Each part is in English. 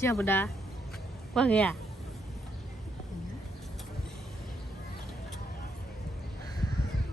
Chưa bữa đá. Quá ghê à?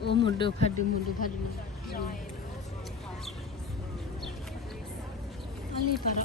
Ủa một đồ phạt đi. Ali paro.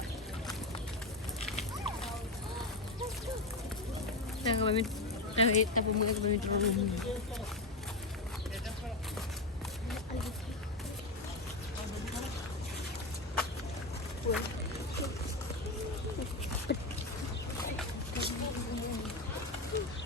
Tahu kami, tapi mau kami turun.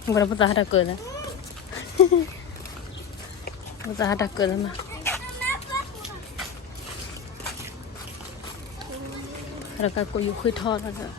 Berapa tahun dah kerja? Berapa tahun dah kerja mah? Raka ko yu khui thon rồi.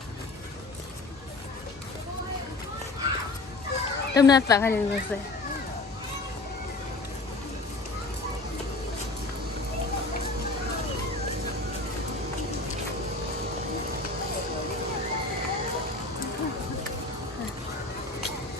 Tâm na ta khai được rồi.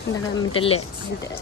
Nak minta le. Minta le.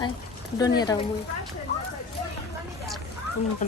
Ay, dunia raw mo. Pumunta.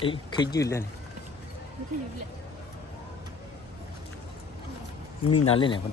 Ê, khi dư lên mình nói lên này con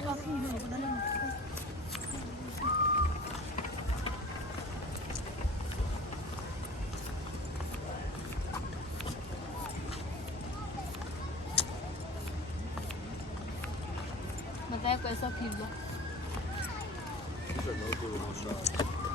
Mà tay quay sao phim đó.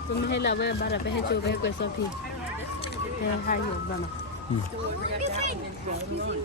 Cũng hay là bà đã phải cho cái quay sao phim. Hai người bà mà.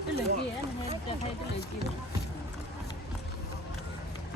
Cái lời kia hay cái lời kia.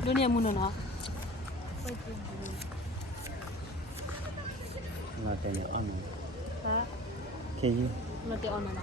Dunia muna na. là tay nữa ăn Ha? khi dư Mati on na.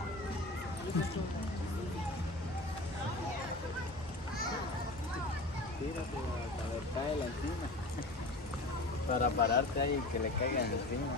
para pararte ahí y que le caigan encima.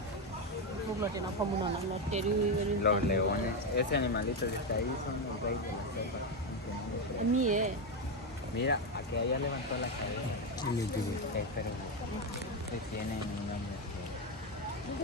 Lo tiene como una la teri. Los leones, ese animalito que está ahí son los reyes de la selva. Es mi Mira, aquí ya levantó la cabeza. Pero que tienen una mujer.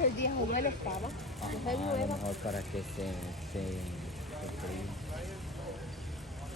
El día jugué estaba. A lo mejor para que se fríe.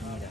Mira,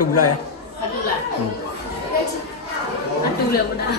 tung đây Atu lah pun dah.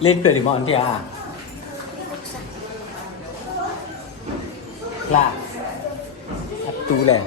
lên về thì bọn thì à là tu này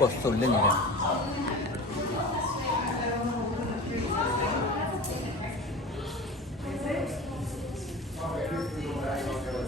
bột sồn lên này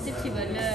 Sip si bala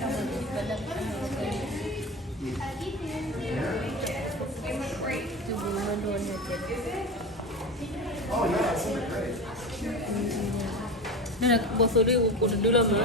kamu si bala. sorry ko do la ma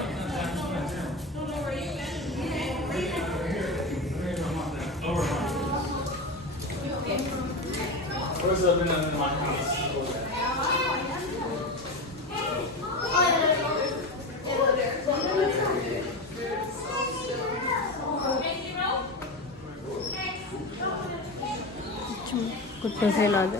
कुत्ते फैला दे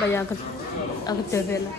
भैया अगते फैला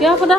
क्या पता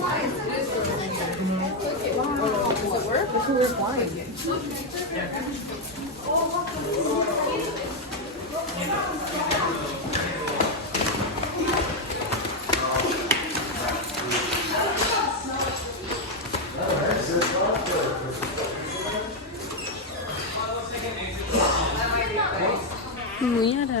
नहीं आ रहा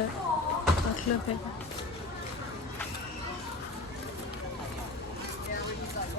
मतलब है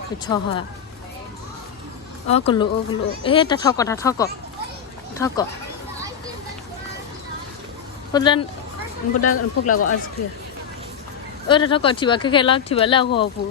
कुछ है अगलो ए ता ठको बुदान फुकला को आइसक्रीम ए ता ठको थिबा खेला थिबा ला हो पु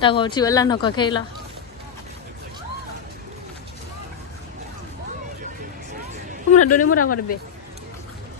ता को थिबा ला न को खेला हमरा दोने मोरा करबे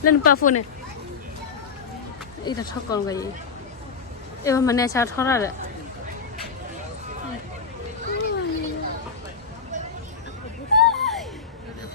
len pa phone ita thakon ga yi e ba mane cha thora de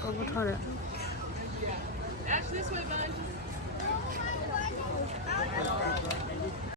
ko bo thora